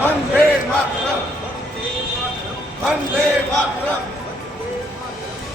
वंदे मातरम वंदे मातरम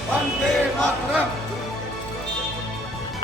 वंदे मातरम।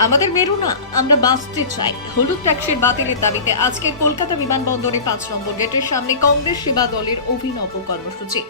আমাদের মেরু না, আমরা বাঁচতে চাই। হলুদ ট্যাক্সের বাতিলের দাবিতে আজকে কলকাতা বিমানবন্দরে 5 নম্বর গেটের সামনে কংগ্রেস সেবা দলের অভিনব কর্মসূচি।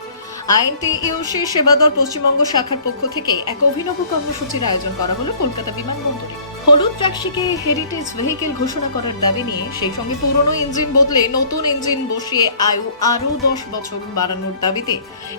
আইএনটিইউসি সেবা দল পশ্চিমবঙ্গ শাখার পক্ষ থেকে এক অভিনব কর্মসূচির আয়োজন করা হলো কলকাতা বিমানবন্দরে। হলুদ ট্যাক্সিকে হেরিটেজ ভেহিকেল ঘোষণা করার দাবি নিয়ে, সেই সঙ্গে পুরনো ইঞ্জিন বদলে নতুন ইঞ্জিন বসিয়ে আয়ু আরও 10 বছর বাড়ানোর দাবিতে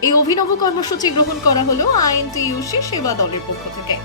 এই অভিনব কর্মসূচি গ্রহণ করা হলো আইএনটিইউসি সেবা দলের পক্ষ থেকে।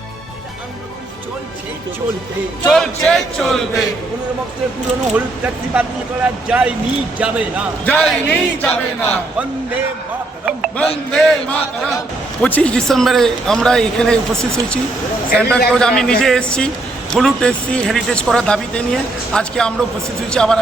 চলছে চলবে পুরনো বক্তব্যে পুরনো হলুদ ট্যাক্সি বাতিল করা যায়নি, যাবে না, যায়নি যাবে না। বন্দে মাতরম বন্দে মাতরম। 25 ডিসেম্বরে আমরা এখানে উপস্থিত হয়েছি। সেন্টার ক্লোজ আমি নিজে এসেছি হলুদ ট্যাক্সি হেরিটেজ করার দাবিতে নিয়ে। আজকে আমরা উপস্থিত হয়েছি আবার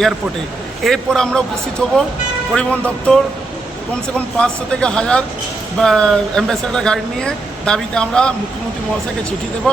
এয়ারপোর্টে। এরপর আমরা উপস্থিত হব পরিবহন দপ্তর কমসে কম 500 থেকে 1000 অ্যাম্বাসেডার গাড়ি নিয়ে। দাবিতে আমরা মুখ্যমন্ত্রী মহাশয়কে চিঠি দেব।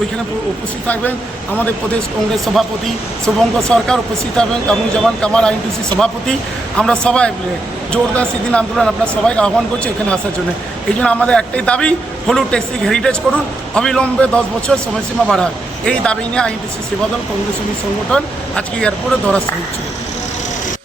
ওইখানে উপস্থিত থাকবেন আমাদের প্রদেশ কংগ্রেস সভাপতি শুভঙ্কর সরকার, উপস্থিত থাকবেন কামরুজ্জামান কামাল আইএনটিইউসি সভাপতি। আমরা সবাই মিলে জোরদার সেদিন আন্দোলন আপনার সবাইকে আহ্বান করছি এখানে আসার জন্য। এই জন্য আমাদের একটাই দাবি, হলুদ ট্যাক্সি হেরিটেজ করুন, অবিলম্বে 10 বছর সময়সীমা বাড়ান। এই দাবি নিয়ে আইএনটিইউসি সেবাদল কংগ্রেস সংগঠন আজকে এয়ারপোর্টে ধরা হচ্ছে।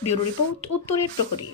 ব্যুরো রিপোর্ট, উত্তরের প্রহরী।